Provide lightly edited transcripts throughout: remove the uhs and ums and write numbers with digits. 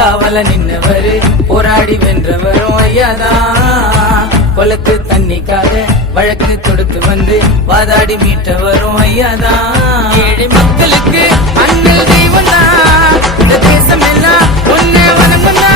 காவல நின்னவரு போராடி வென்றவரும் ஐயாதான். கொலத்து தண்ணிக்காக வழக்கு தொடுத்து வந்து வாதாடி மீட்டவரும் ஐயாதான். ஏழை மக்களுக்கு அண்ணல் தெய்வம் தான், இந்த தேசம் எல்லாம் ஒன்னே வணங்கும்னா.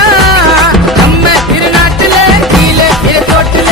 நம்ம திருநாட்டுல கீழே தோட்டுல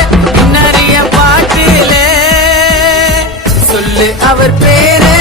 நிறைய பாட்டுல சொல்லு அவர் பேரு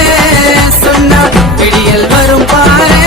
சொன்னா விடியல் வரும் பாரு.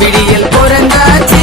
விடியல் பிறந்தாச்சு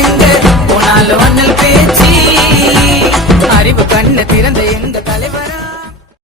எங்க போனாலும் அண்ணல் பேச்சு. அறிவு கண்ண திறந்த